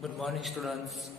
Good morning, students.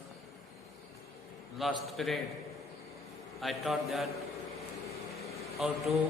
Last period, I taught that how to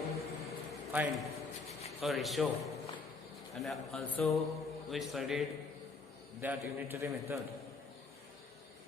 find a ratio, and also we studied that unitary method,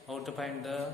how to find the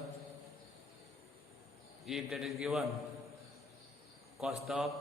if that is given cost of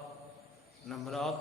number of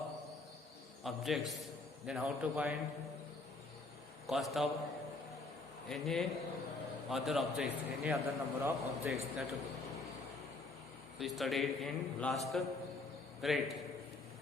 objects, then how to find cost of any other objects, any other number of objects that we studied in last period.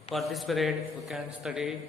For this period, we can study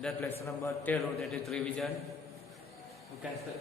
that lesson number 12, that is revision. We can study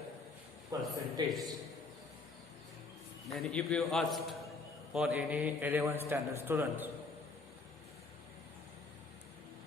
percentage. Then if you asked for any 11 standard students,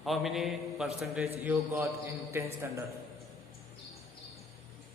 how many percentage you got in 10 standard?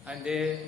And they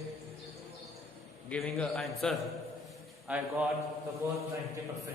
giving an answer, I got suppose 90%.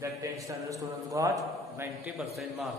That 10 standard students got 90% mark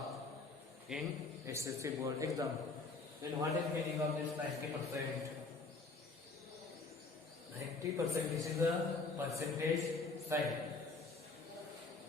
in SSC board exam. Then what is meaning of this 90%? 90%, this is the percentage sign.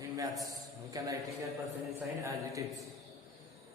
In maths, we can write that percentage sign as it is.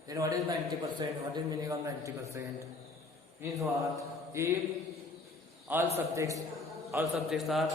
Then what is 90%? What is meaning of 90%? Means what? If all subjects are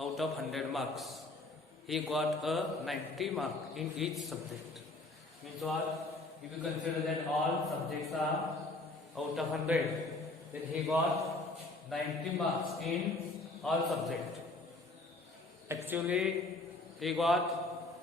out of 100 marks, he got a 90 mark in each subject. Means what? If you consider that all subjects are out of 100, then he got 90 marks in all subjects. Actually, he got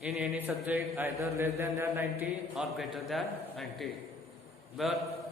in any subject either less than that 90 or greater than 90. But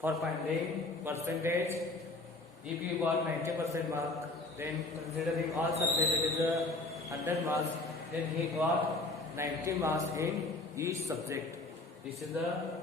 for finding percentage, if you got 90% mark, then considering all subjects it is 100 marks, then he got 90 marks in each subject. This is the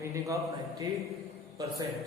meaning of 90%.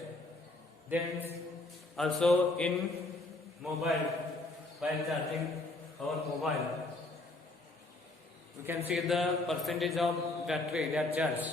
Then also in mobile, while charging our mobile, we can see the percentage of battery that charge.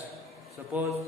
Suppose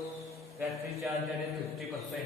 battery charge that is 50%.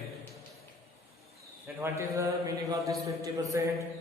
Then what is the meaning of this 50%?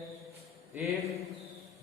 If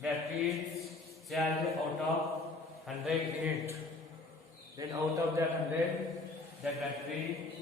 battery is charged out of 100 units, then out of that 100, that battery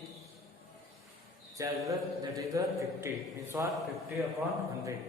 charge that is the 50. Means what? 50 upon 100.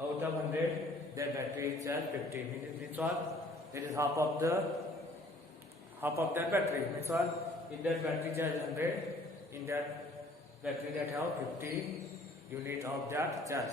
Out of 100, that battery is charged 50. Means what? That is half of that battery. Means what? In that battery charge 100, in that battery that have 50 unit of that charge.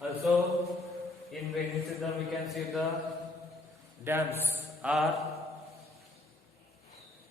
Also, in rainy season we can see the dams are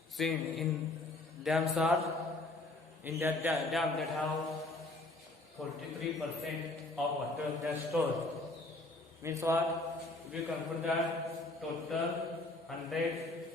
seen. In dams are in that dam that have 43% of water that stored. Means what? If you compute that total 100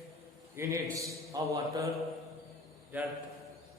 units of water that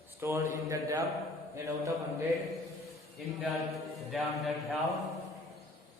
stored in that dam, and out of 100 in that dam that have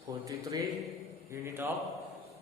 43 unit of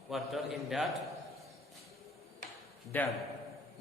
water in that dam.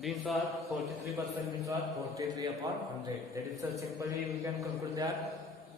These are 43% means what? 43 upon 100. That is so simply we can conclude that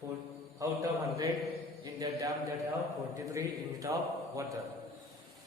out of 100 in that dam that have 43 unit of water.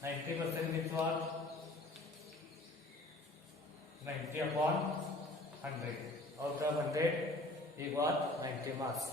90% means what? 90 upon 100. Out of 100, he got 90 marks.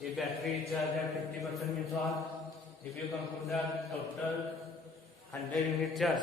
If battery is charged at 50% means what? If you compute that total 100 unit charge,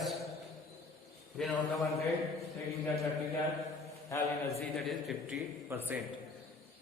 then out of 100, taking that battery that have energy that is 50%.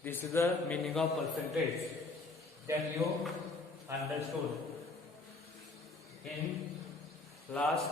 This is the meaning of percentage that you understood in last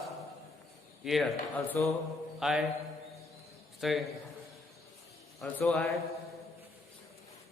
year. Also, I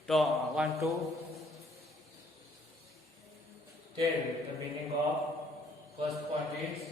want to tell the meaning of first point is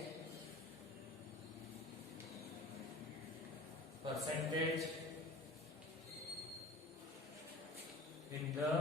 percentage in the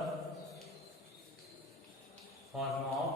form of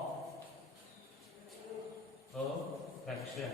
a fraction.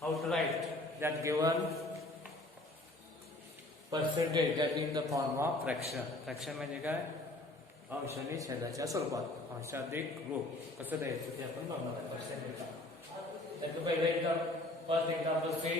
How to write that given percentage that in the form of fraction. Fraction म्हणजे काय? अंश आणि छेदाच्या स्वरूपात. अंशाधिक रूप कसं द्यायचं ते आपण बघणार आहे पर्सेंटेजला. त्याचं पहिलं first example see.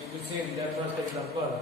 If you see in that first example,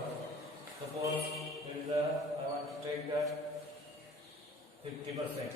suppose I want to take that 50%.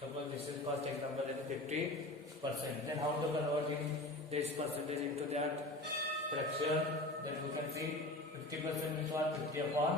Suppose this is first example, that is 50%. Then how to convert in this percentage into that fraction? Then we can see 50% is what? 50 upon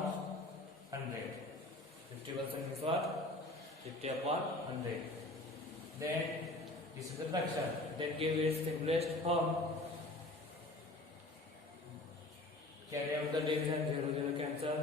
100. 50% is what? 50 upon 100. Then this is the fraction. Then give its simplest form. Carry out the division, 0 0 cancel.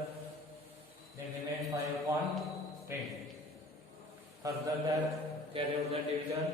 Then remain 5 upon 10. Further that, carry out the division,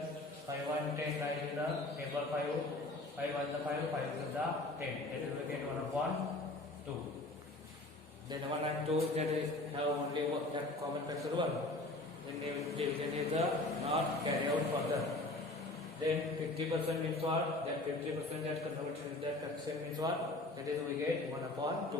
5 1 10 right in the table 5. 5 1 the 5, 5 is the 10. That is again 1 upon 2. Then 1 and 2 that is have only that common factor 1. Then the division is not carry out further. Then 50% means what? That 50% that converted into that fraction means what? That is we get 1 upon 2.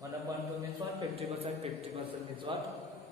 1 upon 2 means what? 50%. 50% means what?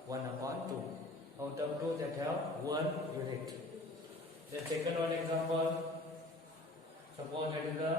1 upon 2. Out of 2 that have 1 unit. The second one example. Suppose that is the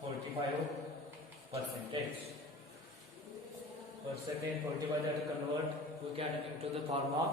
45 percentage. Percentage 45 that convert we can into the form of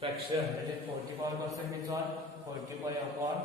fraction. That is 45% means what? 45 upon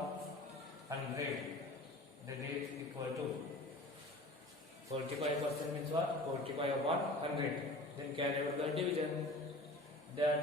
100. That is equal to 45% means what? 45 upon 100. Then carry out the division. That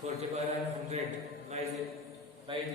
45 and 100 lies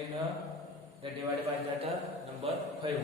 in that divided by that number 5.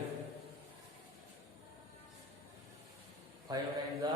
5 times the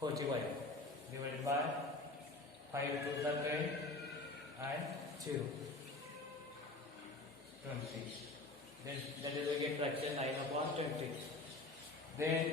45 divided by 5 to the 10 and 0. 20. Then that is again fraction 9 upon 20. Then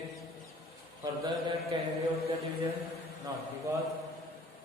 further that carry out the division? Not, because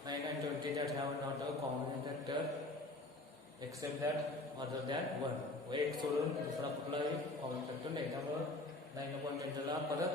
9 and 20 that have not a common factor except that other than 1. एक सोडून दुसरा कुठलाही common factor नाही, त्यामुळे 9 upon 20 ला परत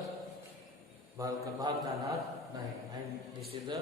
भाग जाणार नाही. And this is the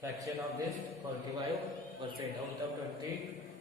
fraction of this 45% out of 20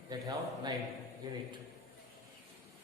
that have 9 unit.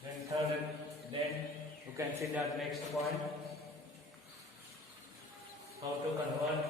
Then third, then you can see that next point, how to convert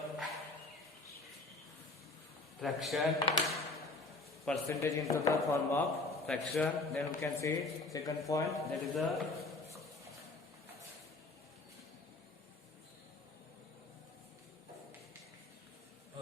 fraction percentage into the form of fraction. Then we can see second point, that is a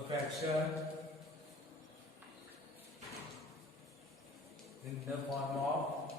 fraction in the form of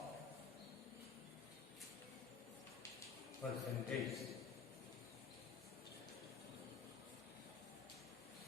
percentage.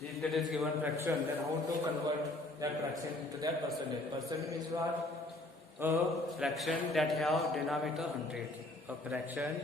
If that is given fraction, then how to convert that fraction into that percentage? Percentage is what? A fraction that have denominator 100. A fraction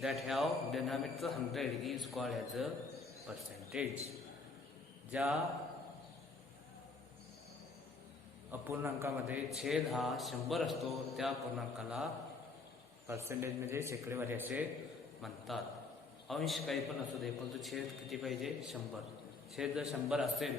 that have denominator 100 is called as a percentage. ज्या अपूर्णांकामध्ये छेद हा 100 असतो त्या अपूर्णांकाला percentage म्हणजे शेकडेवारी असे म्हणतात. अंश काही पण असू दे, पण तो छेद किती पाहिजे? 100. छेद जर 100 असेल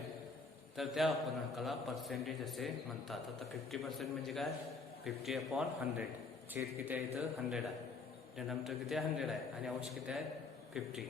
तर त्या अपूर्णांकाला पर्सेंटेज असे म्हणतात. आता 50% म्हणजे काय? 50 upon 100. छेद किती आहे? इथं 100 आहे. डिनॉमिनेटर किती आहे? 100 आहे. आणि अंश किती आहे? 50.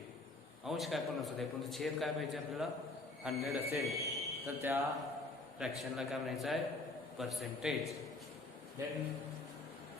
अंश काय पण असू दे, पण छेद काय पाहिजे आपल्याला? 100 असेल तर त्या फ्रॅक्शनला काय म्हणायचं आहे? Percentage. Then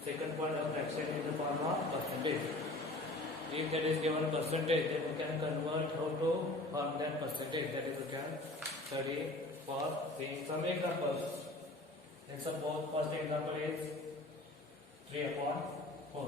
second point of fraction in the form of percentage. If that is given percentage, then we can convert how to form that percentage. That is, we can study for seeing some examples. Then suppose first example is 3 upon 4.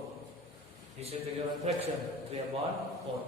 This is the given fraction 3 upon 4.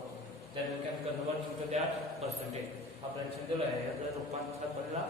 Then we can convert into that percentage. हा fraction दिला आहे, याचं रूपांतर आपल्याला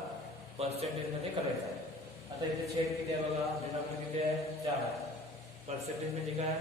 percentage मध्ये करायचं आहे. आता इथे छेद किती आहे बघा? डिनॉमिनेटर किती आहे? 4 आहे. पर्सेंटेज म्हणजे काय?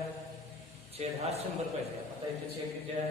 छेद हा 100 पाहिजे. आता इथे छेद किती आहे?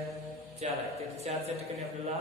4 आहे. त्या 4च्या ठिकाणी आपल्याला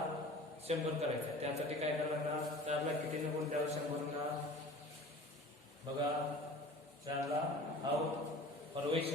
100 करायचं आहे. त्यासाठी काय करायला लागणार? 4 ला किती ने गुण द्यावं? 100 ना बघा. 4 ला हाऊ always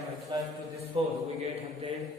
can multiply to this 4, we get 100.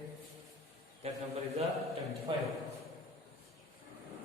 That number is a 25.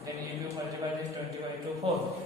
Then if you multiply this 25 to 4,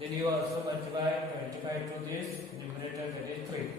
then you also multiply 25 to this numerator, that is 3.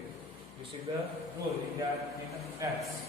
This is the rule in that in maths.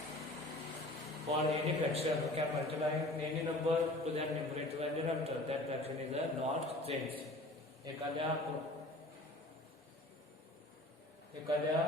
For any fraction, we can multiply any number to that numerator and denominator. That fraction is a not changed. एखाद्या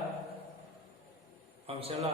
अंशाला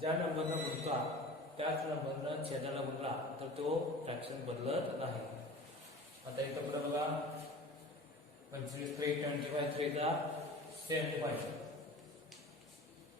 ज्या नंबरनं गुणला त्याच नंबरनं छेदाला गुणला तर तो fraction बदलत नाही. आता इथं पुढे बघा 25 3 25 3 चा 75,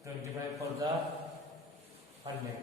25 4 चा 100.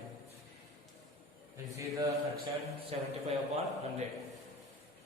This is the fraction 75 upon 100.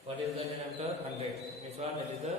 What is the denominator? 100. This one, that is the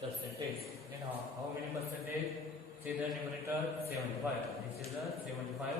percentage. Then how many percentage? See the numerator 75. This is the 75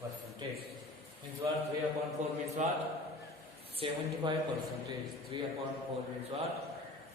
percentage. Means what? 3 upon 4 means what? 75 percentage. 3 upon 4 means what?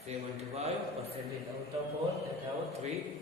75 percentage. Out of 4, that have 3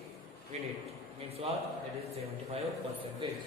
in it. Means what? That is 75 percentage.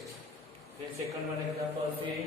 Then second one example, see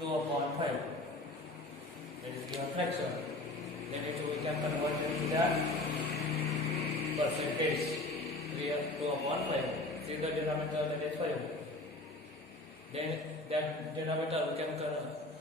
2 upon 5. That is given fraction. Then it we can convert into that percentage. 2 upon 5. See the denominator, that is 5. Then that denominator we can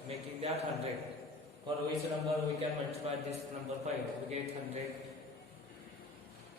making that 100. For which number we can multiply this number 5? We get 100.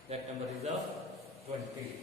That number is a 20.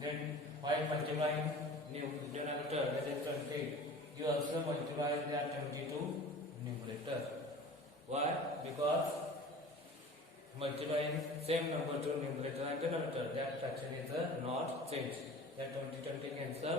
Then while multiplying new denominator, that is 20, you also multiply that 20 to numerator. Why? Because multiplying same number to numerator and denominator, that fraction is not changed. That 20 cancel,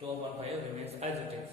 2 upon 5 remains as it is.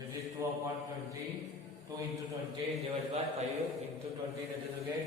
That is 2 upon 20, 2 into 20 divided by 5 into 20, that is you get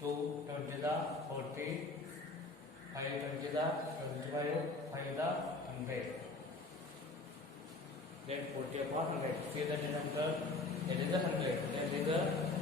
2 20 the 40, 5 20 the 25, 5 the 100. Then 40 upon 100. See the denominator, that is 100. That is the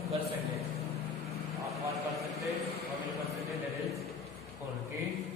percentage. What percentage? How many percentage? That is 40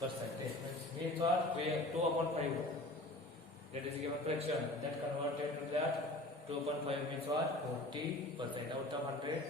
percentage. Means what? 2 upon 5. That is given fraction. That converted to that 2 upon 5 means what? 40%. Out of 100,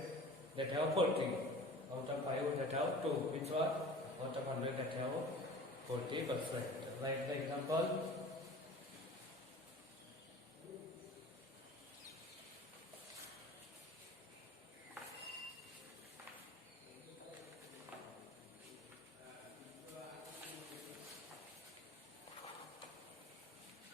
that have 40. Out of 5, that have 2. Means what? Out of 100, that have 40%. Write the example.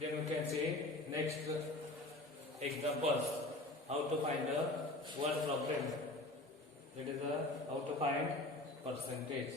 Then we can see next examples. How to find one problem. That is how to find percentage.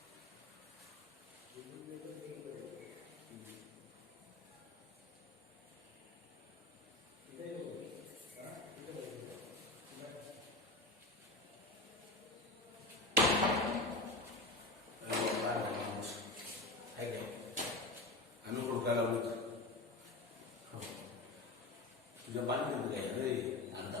तुझ्या बांधली काय रे आता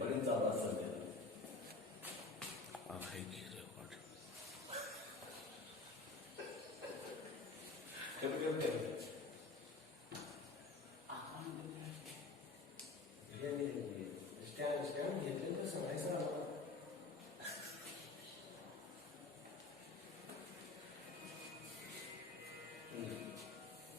पर्यंत चालू असतं आहे की रेकॉर्ड स्टॅम्प घेतले तर सांगायचं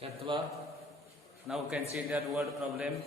त्यातला Now you can see that word problem.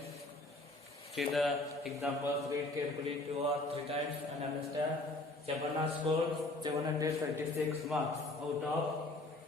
See the example, read carefully 2 or 3 times and understand. Shabana scored 736 marks out of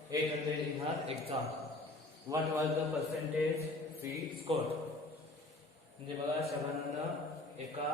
800 in her exam. What was the percentage she scored? म्हणजे बघा शबानानं एका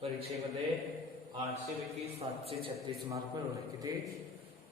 परीक्षेमध्ये 800 पैकी 736 mark मिळवले. किती?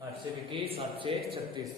800 पैकी 736.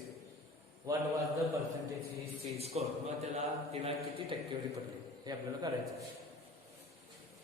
What was the percentage she scored? मग तिला किती टक्केवारी पडली हे आपल्याला करायचं आहे.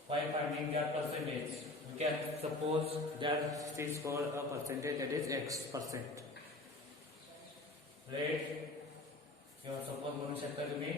By finding that percentage, we can suppose that she scored a percentage that is X%. Right? किंवा सपोज म्हणू शकता तुम्ही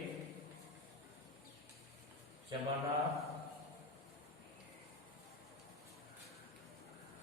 Shabana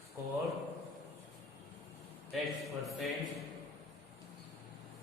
scored X%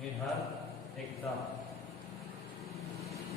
in her exam.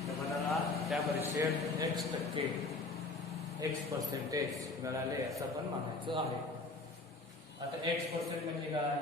शबानाला त्या परीक्षेत X% X% मिळाले असं पण म्हणायचं आहे. आता X% म्हणजे काय?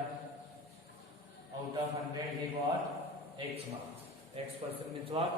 Out of 100 he got X marks. X% means what?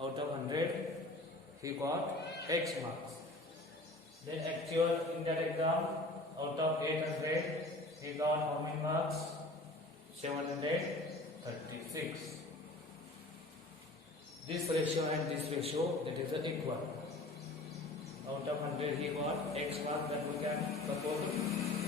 Out of 100 he got X marks. Then actual in that exam, out of 800 he got how many marks? 736. This ratio and this ratio, that is equal. Out of 100 he got X mark, that we can suppose,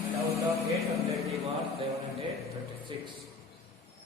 and out of 800 he got 736.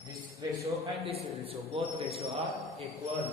This ratio and this ratio, both ratio are equal.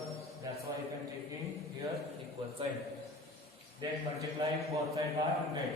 That's why you can take in here equal sign. Then multiplying both sides by 100.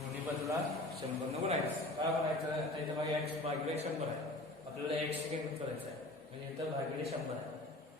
दोन्ही बाजूला 100 न गुणायचं. काय करायचं? त्याच्या मागे x भागिले 100 आहे. आपल्याला x किंमत करायचं आहे. म्हणजे इथं भागिले 100 आहे.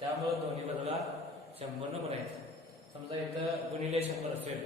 त्यामुळे दोन्ही बाजूला 100 न गुणायचं. समजा इथं गुणिले 100 असेल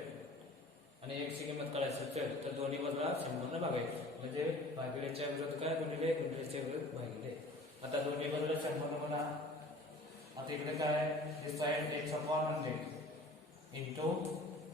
आणि x ची किंमत करायची असेल तर दोन्ही बाजूला 100 न भागायचं. म्हणजे भागिलेच्या विरुद्ध काय? गुणिले, गुणिलेच्या विरुद्ध भागिले. आता दोन्ही बाजूला 100 न गुणा. आता इकडे काय? This side x/100 into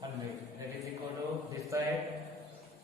100 that is equal to this side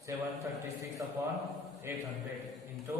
736/800 into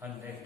100.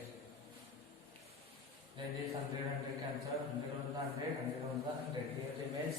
Then this 100 cancel, 100 on the 100, 100 on the 100. Here remains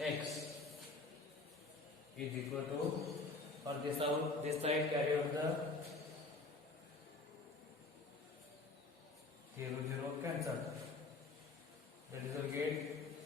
x is equal to, or this side carry over the 0 cancel. That is will get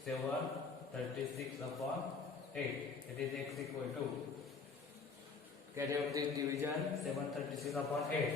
736/8. That is x equal to, carry out this division, 736/8.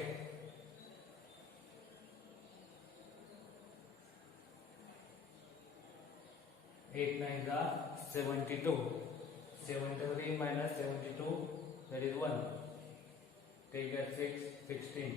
8 9 are 72. 73 minus 72, that is 1. Take that 6, 16.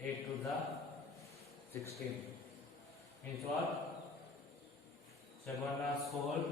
8 to the 16. Means what? Shabana scored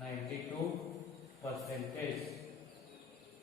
92%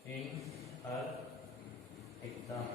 in her exam.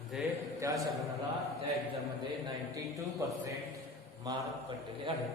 म्हणजे त्या शबानाला त्या exam मध्ये 92% mark पडलेले आहेत.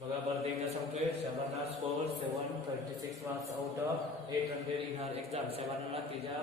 बघा परत एकदा सांगतोय. Shabana score 736 marks out of 800 in her exam. शबानाला तिच्या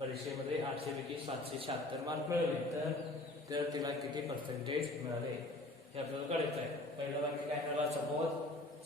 परीक्षेमध्ये 800 पैकी 776 मार्क मिळाले. तर तिला किती पर्सेंटेज मिळाले हे आपल्याला कळायचं आहे. पहिलं वाक्य काय झालं? सपोज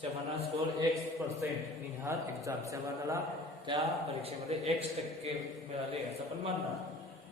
शबाना स्कोर X% इन हर एक्झाम. शबानाला त्या परीक्षेमध्ये X% मिळाले असं पण मानणार.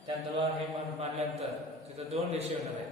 त्यानंतर हे मानल्यानंतर तिथं 2 रेशिओ येणार आहे.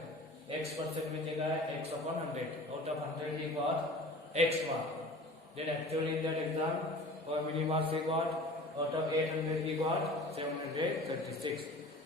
X% म्हणजे काय? X/100. Out of 100 he got X mark. Then actually in that exam, how many marks he got? Out of 800 he got 736.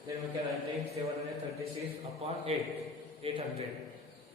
Then we can write 736/8. 800.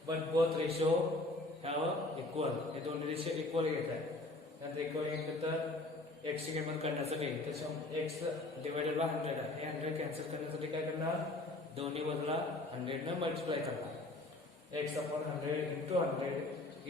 But both ratio have equal. हे दोन ratio equal घेत आहे. नंतर equal घेतलं x ची किंमत काढण्यासाठी x divided by 100 आहे. हे 100 cancel करण्यासाठी काय करणार? दोन्ही बाजूला 100 ने मल्टिप्लाय करणार. x/100 into 100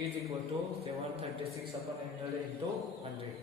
is equal to 736/100 into 100.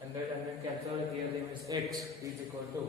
100 cancel. Here there is x is equal to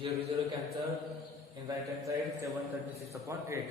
0 0 cancel. In right hand side 736 upon 8.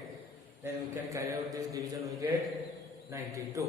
Then we can carry out this division, we get 92.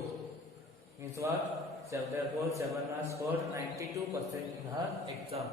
Means what? Therefore 7 has scored 92% in her exam.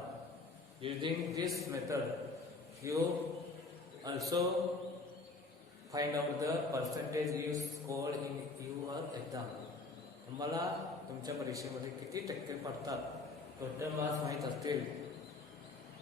Using this method, you also find out the percentage you scored in your exam. तुम्हाला तुमच्या परीक्षेमध्ये किती टक्के पडतात, total marks माहीत असतील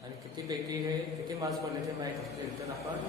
आणि कितीपैकी हे किती मार्क्स पडले ते माहीत असतील तर आपण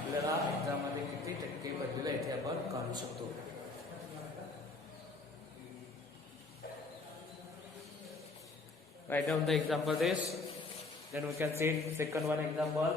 आपल्याला एक्झाममध्ये किती टक्के पडलेले आहे ते आपण काढू शकतो. Write down the example this. Then we can see second one example.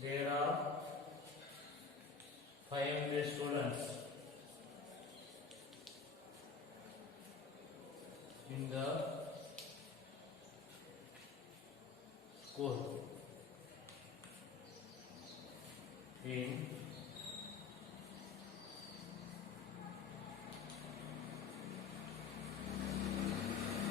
There are 500 students in the school. In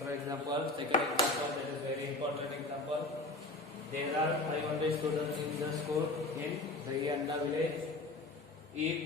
for example, second example, that is very important example. There are 500 students in the school in Dahyanda village. If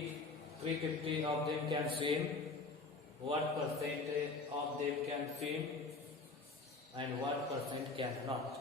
350 of them can swim, what percentage of them can swim and what percent cannot?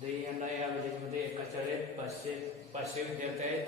Dahihanda या विलेजमध्ये एका शाळेत 500 विद्यार्थी आहेत.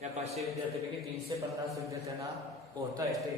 त्या 500 विद्यार्थ्यांपैकी 350 विद्यार्थ्यांना पोहता येते.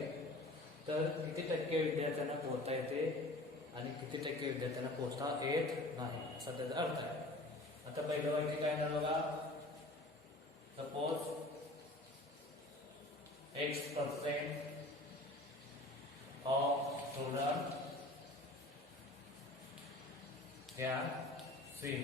तर किती टक्के विद्यार्थ्यांना पोहता येते आणि किती टक्के विद्यार्थ्यांना पोहता येत नाही असा त्याचा अर्थ आहे. आता पहिलं वाक्य काय आहे बघा. Suppose X% of students can swim.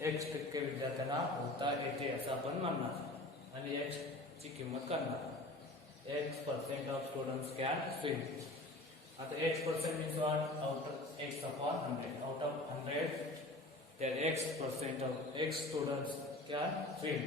X टक्के विद्यार्थ्यांना पोहता येते असं आपण म्हणणार आणि X ची किंमत करणार. X% of students can swim. At X% means what? Out of X upon 100. Out of 100, then X% of X students can swim.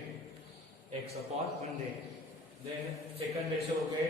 X upon 100. Then second ratio, okay.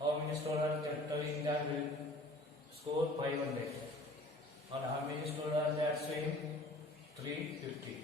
How many students entering that will score 500. And how many students that swim? 350.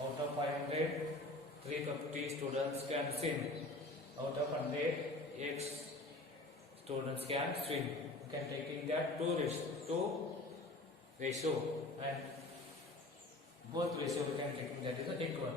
Out of 500, 350 students can swim. Out of 100, X students can swim. You can take in that two ratio and both ratio we can take in that is equal.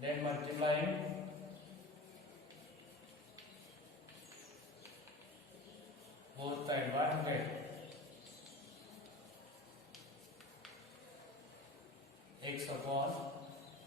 Then multiplying both side 100. X upon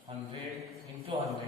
100 into 100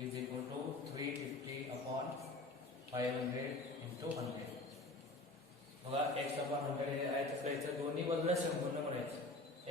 is equal to 350 upon 500 into 100. बघा x upon 100 हे आहे तसं दोन्ही बाजूला 100 न म्हणायचं.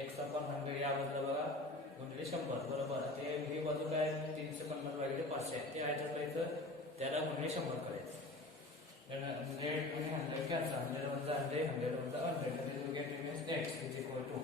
x upon 100 या बाजूला बघा गुणिले 100 बरोबर. ते ही बाजू काय 350 भागिले 500 ते आहे तसं त्याला गुणिले 100 करायचं. then 100 आणि 100 cancel. 100 1 100 100 1 100 that is you get remains x is equal to,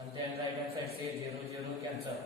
and then right hand side say 0 0 cancel.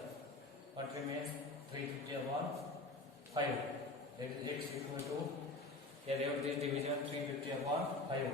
What remains? 350 upon 5. That is x equal to, carry out this division, 350 upon 5.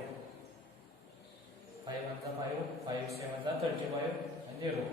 5 1 5, 5 7 35, and 0,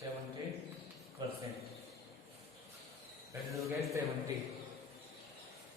70%. When you get 70,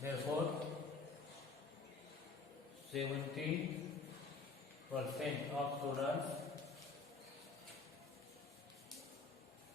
therefore 70% of students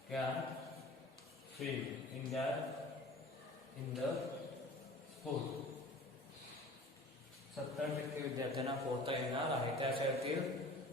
can swim in the pool. 70% विद्यार्थ्यांना पोहता येणार आहे. त्या शाळेतील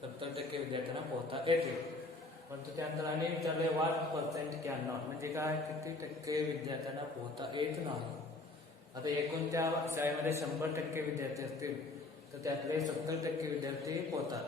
70% विद्यार्थ्यांना पोहता येते. परंतु त्यानंतर आणि विचारले 1% कॅन नॉट, म्हणजे काय, किती टक्के विद्यार्थ्यांना पोहता येत नाही. आता एकूण त्या शाळेमध्ये 100% विद्यार्थी असतील तर त्यातले 70% विद्यार्थी पोहतात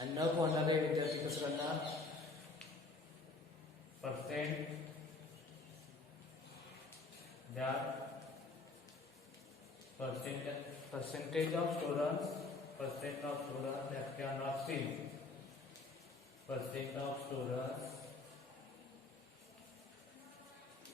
आणि न पोहणारे विद्यार्थी कसं करणार, percentage of students that cannot swim, percent of students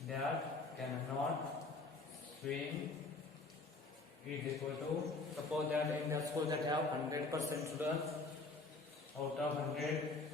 that cannot swim is equal to, suppose that in the school that have 100% students, out of 100,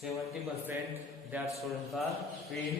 70% that students are swim.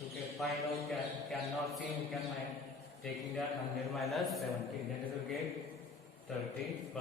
You can find out cannot swim, you can find taking that 100 minus 70, then you will get 30%.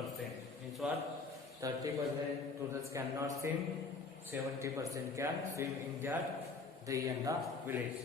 Means what? 30% students cannot swim, 70% can swim in that the village.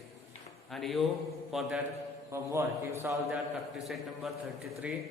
And you, for that homework, you solve that practice set number 33,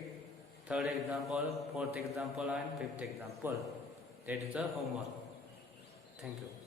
third example, fourth example, and fifth example. That is the homework. Thank you.